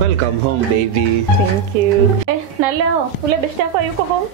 Welcome home baby. Thank you. Na leo ule besti yako yuko home?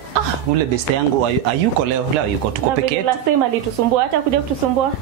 Ule besti yangu hayuko leo yuko tuko peke yetu. Last time alitusumbua hata kuja kutusumbua.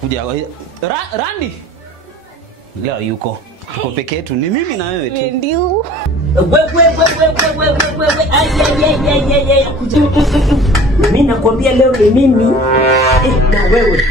Kuja Randy. Leo yuko tuko peke yetu ni mimi na wewe tu. Ndio. Mimi nakwambia leo ni mimi na wewe.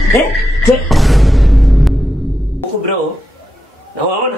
Bro. Naona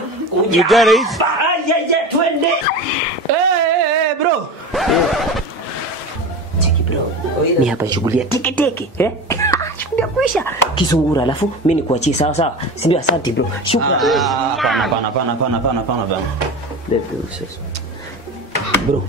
You got it? Twende. Bro. Cheki bro. Ni hapa shughuli ya teke. Shughuli ya kuisha. Kisungura alafu mimi nikuachie sawa. Si ndio? Asante bro. Shukrani. Pana. Bro,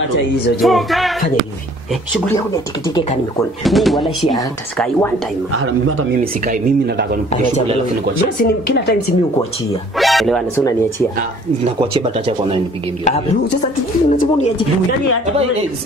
acha hizo jo. Fanya hivi. Shughuli yako ni teke kani nimekuona. Mimi wala shi hata sky one time. Hata mimi sikai. Mimi nataka nipige shughuli alafu nikuachie. Bro, si kila time si mimi kuachia. Elewana sio unaniachia. Nakuachia bata kwa nani nipige mbio. Bro, sasa lazima uniachie. Yaani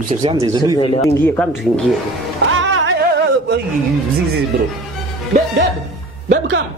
usianze hizo. Ingie kama tuingie. Zizi bro. Babe come.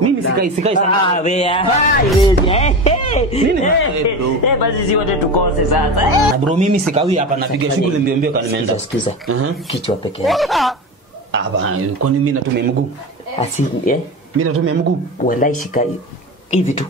Mimi sikai sana. Wewe. Basi si wote tukose sasa. Bro mimi sikawi hapa napiga shughuli mbio kama nimeenda. Sikiza. Kichwa peke yake. Bana, kwani mimi natumia mguu? Mimi natumia mguu. Wallahi sikai hivi tu.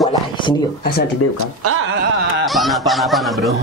Wallahi, si ndio? Asante babe kama. Pana bro.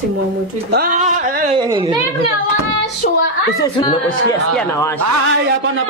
Simuamu tu. Sikia na washa. Hapana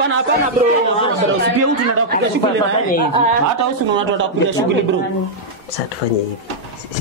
bro. Sipia utu nataka kupiga shughuli na hivi. Hata usi unataka kupiga shughuli bro. Sasa tufanye hivi.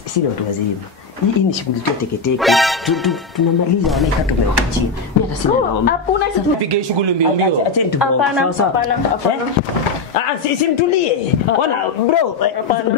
Sina watu wazima. Hii ni shughuli tu teke. Tunamaliza wale kata tumeachia. Mimi hata sina naomba. Hakuna kitu. Piga shughuli mbio. Hapana. Si mtulie. Wala bro. Hapana.